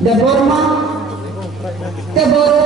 Deborma, Teboro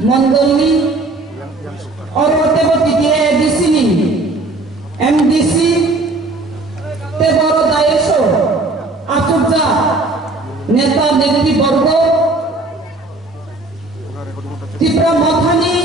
Mondolni, or whatever TTA di sini, MDC, Teboro Daeso, Atubza, Neta Negri Borgo, Tipra Mothani,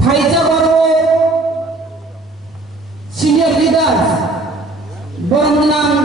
Phaija Borgo, senior leaders, Bornang,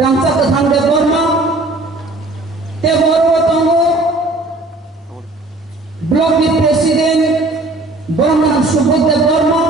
Tangsa Ketang Deborma, Teboro Tongo, Block the President, Bornang Subut Deborma,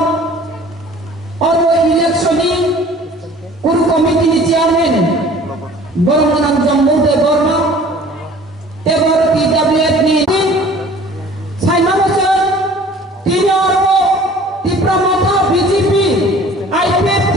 Orwo Electioning, Kuru Committee Chairman, Bornang Jammu Deborma, Teboro TWF ni, Saimanosan, Tinoro, Tipramata BJP, IPFT,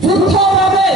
Jutho Rabe,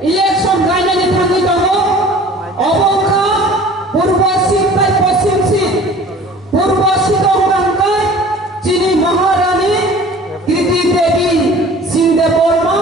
Election Gainani Thani Tongo, Obongka, Purwasi Pai Pasim Sit, Purwasi Dongangkai, Chini Maharani, Kriti Devi, Singh Deborma,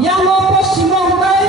Yango Paschimongkai,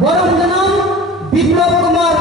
Boromdanam, Biplop Kumar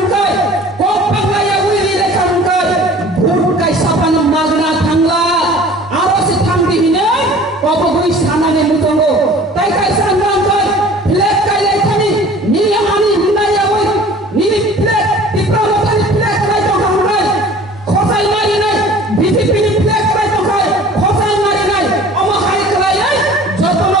BJP ni flex bai to kai khosai mari nai omo hai khlai ai jotono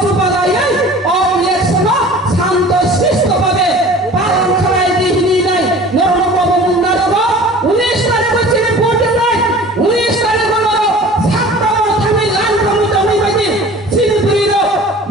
chubalai ai o election শান্ত শিষ্টভাবে পালন করাই দিইনি নাই নরেন্দ্র বাবু মুন্ডা দাও 19 তারিখ হচ্ছে vote নাই 19 তারিখ হলো সাতটা থামি লাইন কমিটি হই বাইদি সিলপুরির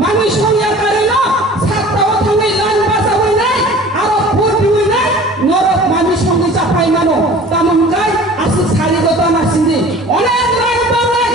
মানুষ সংখ্যা করে না সাতটা থামি লাইন বাসা হই নাই আর ভোট হই নাই নরক মানুষ সংখ্যা চাপাই মানো তামন গাই আসি সারিগত নাসিনি অনেক লাইন বাংলায়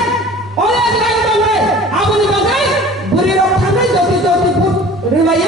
আপনি বাগাই বুড়ির থানায় যদি ভোট রিলাই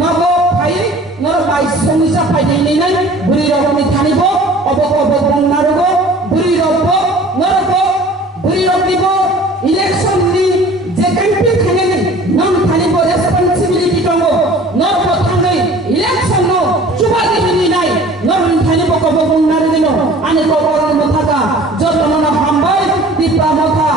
নব ফাই নর বাই সংখ্যা চাপাই নাই বুড়ির অবনি থানিব অবক বংনার